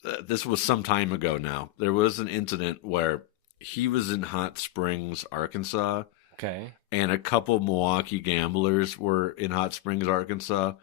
this was some time ago now, there was an incident where he was in Hot Springs, Arkansas. Okay. And a couple Milwaukee gamblers were in Hot Springs, Arkansas.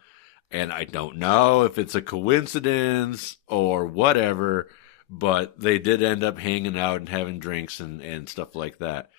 And I don't know if it's a coincidence or whatever, but they did end up hanging out and having drinks and stuff like that.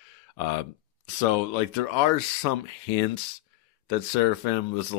So, there are some hints that Seraphim was,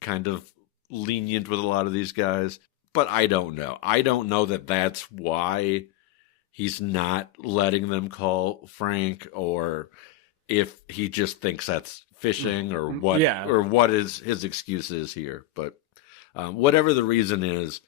kind of lenient with a lot of these guys. But I don't know. I don't know that that's why he's not letting them call Frank, or if he just thinks that's fishing, or what, or what his excuse is here. But whatever the reason is,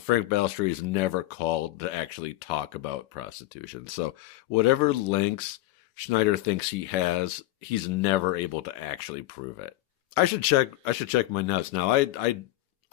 Frank Balistrieri is never called to actually talk about prostitution. So whatever links Schneider thinks he has, he's never able to actually prove it. I should check my notes. Now, I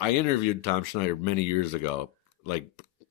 interviewed Tom Schneider many years ago, at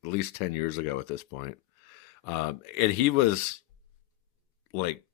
least 10 years ago at this point. And he was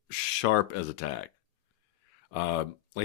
sharp as a tack.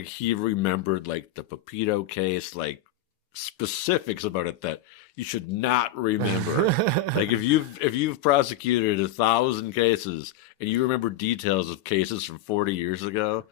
He remembered the Pepito case, specifics about it that you should not remember. If you've prosecuted 1,000 cases and you remember details of cases from 40 years ago,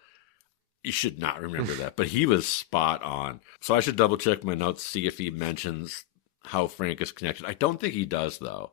you should not remember that. But he was spot on. So I should double check my notes, see if he mentions how Frank is connected. I don't think he does, though.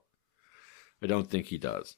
I don't think he does.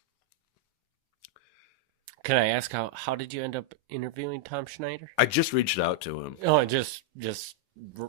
Can I ask how did you end up interviewing Tom Schneider? I just reached out to him. Oh, just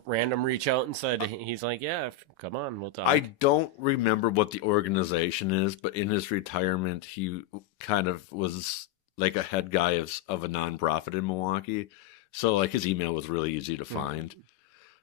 random reach out and said, he's like, yeah, come on, we'll talk. I don't remember what the organization is, but in his retirement, he kind of was a head guy of a nonprofit in Milwaukee. So his email was really easy to find.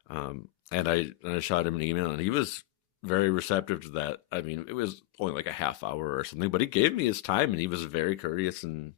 And I shot him an email, and he was very receptive to that. I mean, it was only a half hour or something, but he gave me his time, and he was very courteous and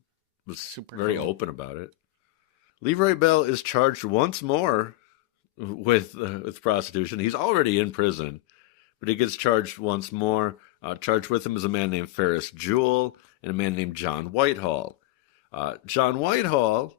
was very open about it. Leroy Bell is charged once more with prostitution. He's already in prison, but he gets charged once more. Charged with him is a man named Ferris Jewell and a man named John Whitehall. John Whitehall,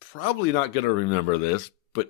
probably not going to remember this, but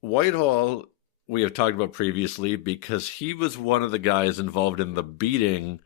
Whitehall we have talked about previously because he was one of the guys involved in the beating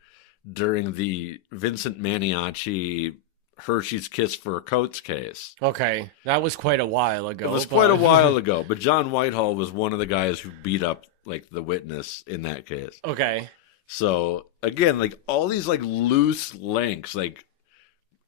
during the Vincent Maniaci Hershey's Kiss for Coats case. Okay, that was quite a while ago. It was quite a while ago, but John Whitehall was one of the guys who beat up like the witness in that case. Okay. So again, like all these like loose links, like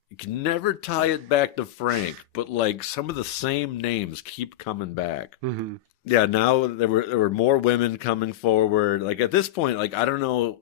you can never tie it back to Frank, but like some of the same names keep coming back. Mm-hmm. Yeah, now there were more women coming forward. Like at this point, like I don't know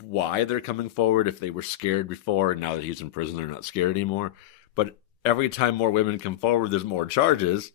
why they're coming forward, if they were scared before and now that he's in prison they're not scared anymore. But every time more women come forward, there's more charges.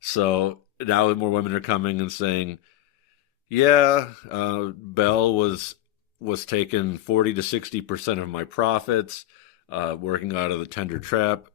So now more women are coming and saying, yeah, Bell was taking 40 to 60% of my profits, working out of the tender trap.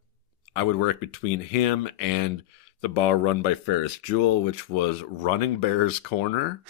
I would work between him and the bar run by Ferris Jewell, which was Running Bear's Corner,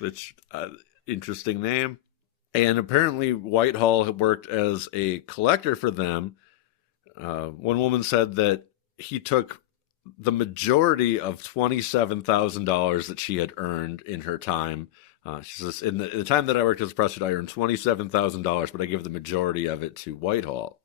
which interesting name. And apparently Whitehall had worked as a collector for them. One woman said that he took the majority of $27,000 that she had earned in her time. She says, in the time that I worked as a prostitute, I earned $27,000, but I give the majority of it to Whitehall.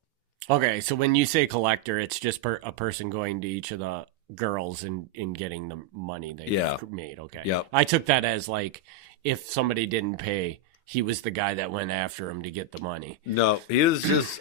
Okay, so when you say collector, it's just a person going to each of the girls and getting the money they made. Okay. Yep. I took that as like if somebody didn't pay, he was the guy that went after him to get the money. No, he was just,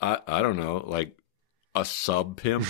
I don't know, like a sub pimp.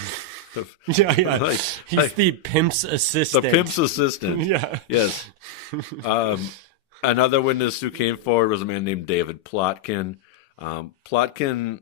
Yeah. Like, he's the pimp's assistant. The pimp's assistant. Yeah. Yes. Another witness who came forward was a man named David Plotkin. Plotkin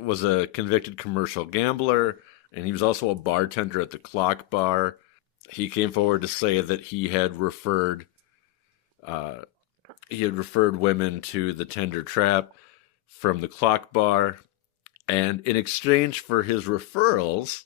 was a convicted commercial gambler, and he was also a bartender at the Clock Bar. He came forward to say that he had referred women to the tender trap from the Clock Bar, and in exchange for his referrals,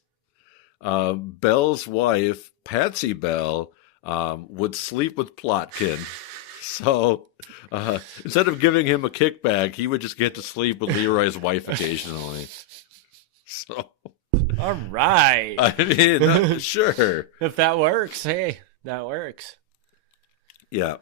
Bell's wife, Patsy Bell, would sleep with Plotkin. So instead of giving him a kickback, he would just get to sleep with Leroy's wife occasionally. So, all right. I mean, sure. If that works, hey, that works. Yeah.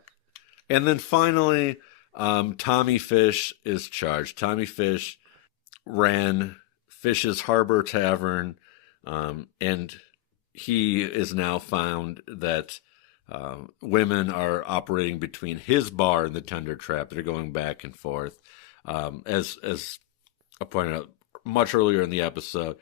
And then finally, Tommy Fish is charged. Tommy Fish ran Fish's Harbor Tavern, and he is now found that women are operating between his bar and the tender trap. They're going back and forth. As I pointed out much earlier in the episode,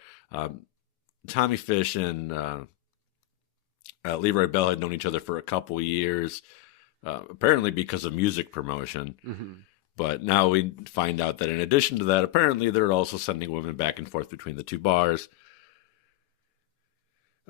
Tommy Fish and Leroy Bell had known each other for a couple years, apparently because of music promotion. Mm-hmm. But now we find out that in addition to that, apparently they're also sending women back and forth between the two bars.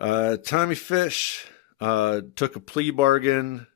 Tommy Fish took a plea bargain,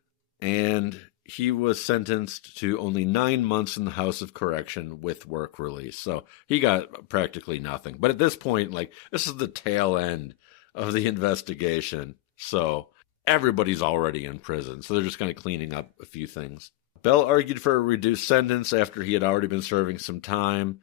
and he was sentenced to only 9 months in the House of Correction with work release. So he got practically nothing. But at this point, like, this is the tail end of the investigation. So everybody's already in prison. So they're just kind of cleaning up a few things. Bell argued for a reduced sentence after he had already been serving some time.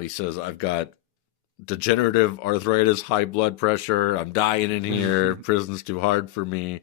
He says, I've got degenerative arthritis, high blood pressure. I'm dying in here. Prison's too hard for me.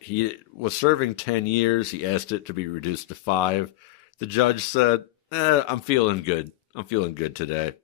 He was serving 10 years. He asked it to be reduced to 5. The judge said, I'm feeling good. I'm feeling good today.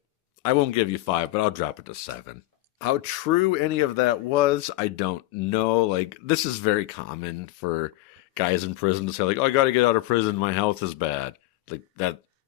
I won't give you 5, but I'll drop it to 7. How true any of that was, I don't know. Like, this is very common for guys in prison to say, like, oh, I got to get out of prison. My health is bad. Like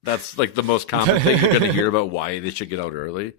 that's like the most common thing you're going to hear about why they should get out early.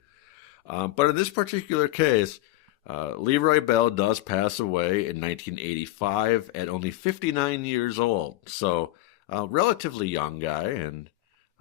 But in this particular case, Leroy Bell does pass away in 1985 at only 59 years old. So, relatively young guy. And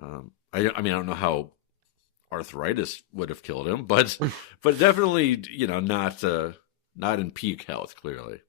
I mean, I don't know how arthritis would have killed him, but definitely, not in peak health, clearly.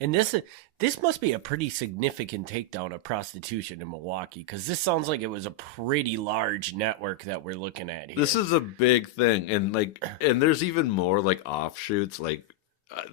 And this must be a pretty significant takedown of prostitution in Milwaukee, because this sounds like it was a pretty large network that we're looking at here. This is a big thing, and there's even more like offshoots. Like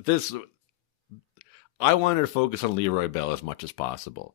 this, I wanted to focus on Leroy Bell as much as possible,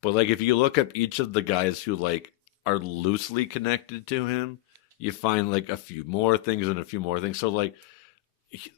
but like if you look at each of the guys who like are loosely connected to him. You find like a few more things and a few more things. So like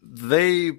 they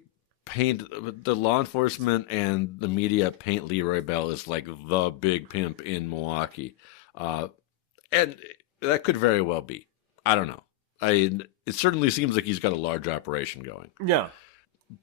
paint, the law enforcement and the media paint Leroy Bell as like the big pimp in Milwaukee. And that could very well be. I don't know. It certainly seems like he's got a large operation going. Yeah.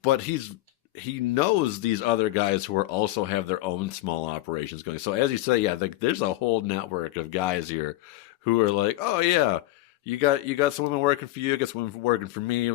But he knows these other guys who also have their own small operations going. So as you say, yeah, like there's a whole network of guys here who are like, oh yeah, you got some women working for you, I got some women working for me.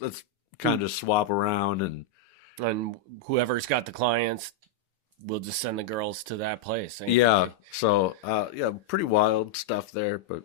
Let's kind of swap around, and whoever's got the clients, we'll just send the girls to that place. Yeah. So yeah, pretty wild stuff there, but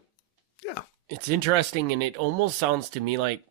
yeah, it's interesting, and it almost sounds to me like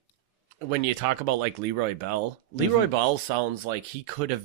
when you talk about like Leroy Bell, Bell sounds like he could have,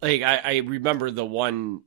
like I remember the one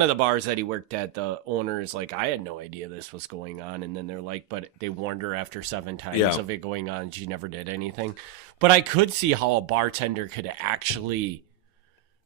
of the bars that he worked at, the owner is like, I had no idea this was going on. And then they're like, but they warned her after 7 times of it going on. She never did anything. But I could see how a bartender could actually,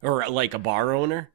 or like a bar owner,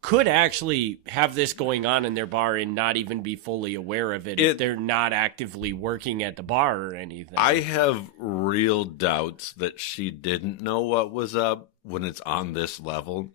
could actually have this going on in their bar and not even be fully aware of it if they're not actively working at the bar or anything. I have real doubts that she didn't know what was up when it's on this level.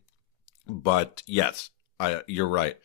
But yes, you're right.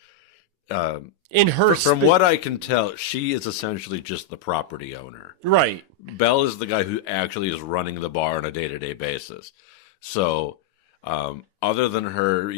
In her, from what I can tell, she is essentially just the property owner. Right. Bell is the guy who actually is running the bar on a day-to-day basis. So, other than her,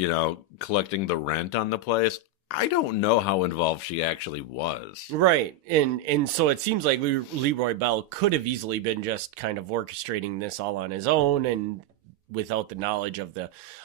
collecting the rent on the place, I don't know how involved she actually was. Right. And so it seems like Leroy Bell could have easily been just kind of orchestrating this all on his own and without the knowledge of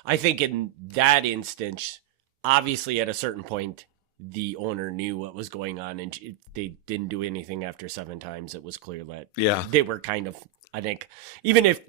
I think in that instance, obviously at a certain point, the owner knew what was going on, and they didn't do anything after 7 times. It was clear that they were kind of, I think, even if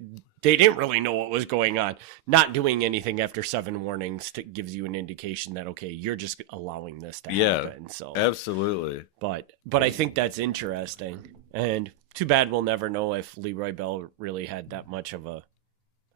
they didn't really know what was going on, not doing anything after 7 warnings gives you an indication that, okay, you're just allowing this to happen. So absolutely. But I think that's interesting, and too bad we'll never know if Leroy Bell really had that much of a,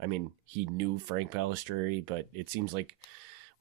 I mean, he knew Frank Balistrieri, but it seems like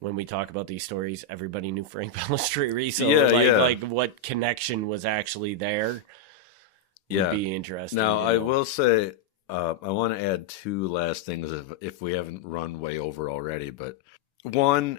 when we talk about these stories, everybody knew Frank Balistrieri. So like what connection was actually there would be interesting. Now, I will say, I want to add 2 last things if we haven't run way over already. But one,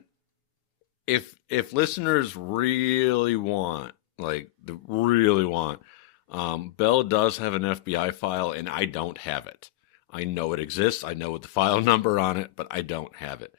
if listeners really want, Bell does have an FBI file, and I don't have it. I know it exists. I know the file number on it, but I don't have it.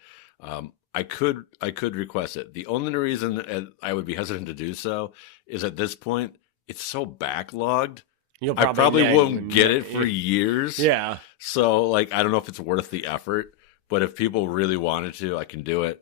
I could request it. The only reason I would be hesitant to do so is at this point it's so backlogged. I probably won't get it for years. Yeah. So I don't know if it's worth the effort, but if people really wanted to, I can do it.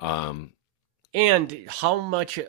And how much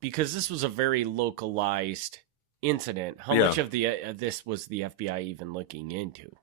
because this was a very localized incident, how much of this was the FBI even looking into?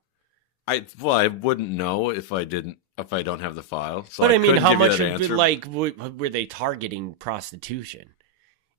I wouldn't know if I don't have the file. So but I mean, how much were they targeting prostitution?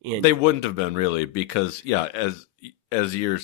They wouldn't have been really, because as you're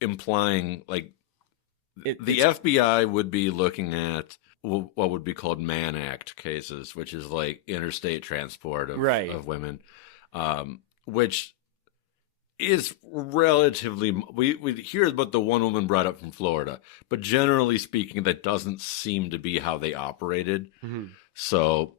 implying, the FBI would be looking at what would be called Mann Act cases, which is like interstate transport of women, which is relatively, we hear about the one woman brought up from Florida, but generally speaking, that doesn't seem to be how they operated. Mm-hmm. So,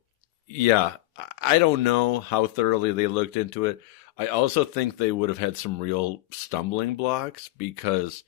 I don't know how thoroughly they looked into it. I also think they would have had some real stumbling blocks, because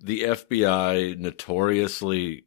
the FBI notoriously,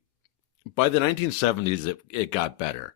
by the 1970s, it got better,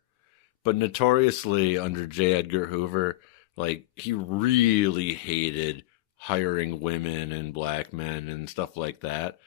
but notoriously under J. Edgar Hoover, he really hated hiring women and black men and stuff like that.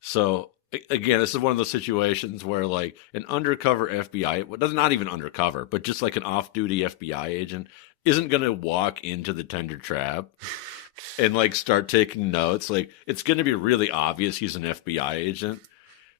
So again, this is one of those situations where an undercover FBI, not even undercover, but just an off-duty FBI agent isn't going to walk into the tender trap and start taking notes. It's going to be really obvious he's an FBI agent,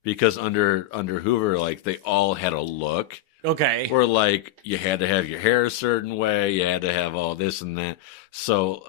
because under Hoover, they all had a look. Okay. Where you had to have your hair a certain way, you had to have all this and that. So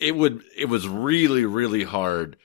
it was really, really hard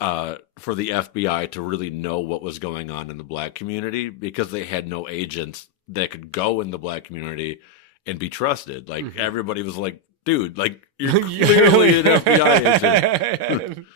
for the FBI to really know what was going on in the black community, because they had no agents that could go in the black community and be trusted. Like everybody was like, dude, like you're clearly an FBI agent.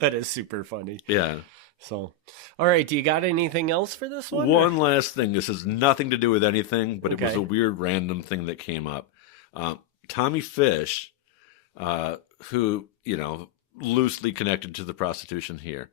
That is super funny. Yeah. So, all right. Do you got anything else for this one? One last thing. This has nothing to do with anything, but Okay. it was a weird random thing that came up. Tommy Fish, who, loosely connected to the prostitution here,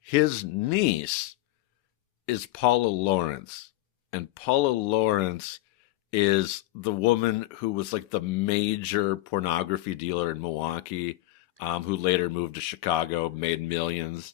his niece is Paula Lawrence. And Paula Lawrence is the woman who was like the major pornography dealer in Milwaukee, who later moved to Chicago, made millions.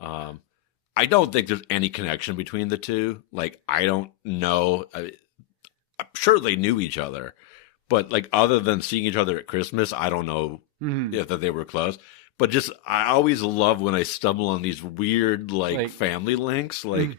I don't think there's any connection between the two. Like, I don't know. I'm sure they knew each other, but like other than seeing each other at Christmas, I don't know if that they were close. But just, I always love when I stumble on these weird like family links, like,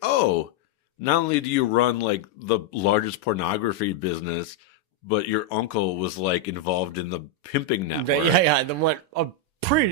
oh, not only do you run like the largest pornography business, but your uncle was like involved in the pimping network. The one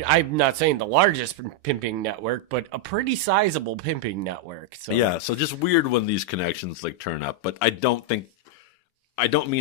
I'm not saying the largest pimping network, but a pretty sizable pimping network. So yeah, so just weird when these connections like turn up. But I don't mean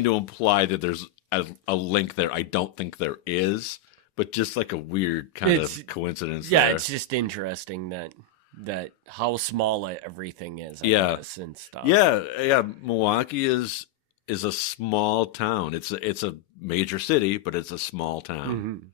to imply that there's a link there. I don't think there is, but just like a weird kind of coincidence. Yeah, there. it's just interesting that how small everything is. I guess, and stuff. Yeah. Milwaukee is a small town. It's a major city, but it's a small town.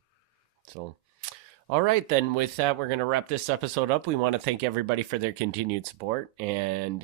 So, all right, then with that, we're going to wrap this episode up. We want to thank everybody for their continued support. And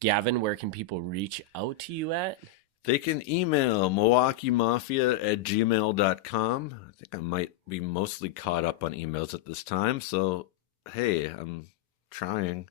Gavin, where can people reach out to you at? They can email MilwaukeeMafia@gmail.com. I think I might be mostly caught up on emails at this time. So, hey, I'm trying.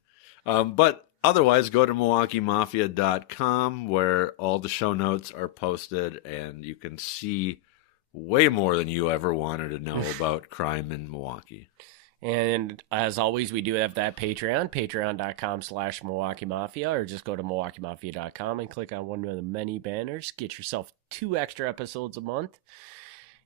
But otherwise, go to MilwaukeeMafia.com where all the show notes are posted and you can see way more than you ever wanted to know about crime in Milwaukee. And as always, we do have that patreon.com/Milwaukee Mafia, or just go to MilwaukeeMafia.com and click on one of the many banners. Get yourself 2 extra episodes a month.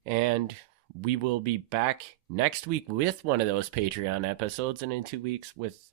And we will be back next week with one of those Patreon episodes, and in 2 weeks with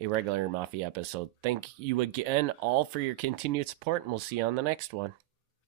a regular Mafia episode. Thank you again all for your continued support, and we'll see you on the next one.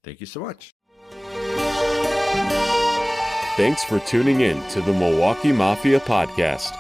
Thank you so much. Thanks for tuning in to the Milwaukee Mafia Podcast.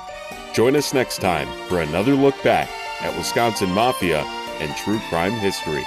Join us next time for another look back at Wisconsin Mafia and true crime history.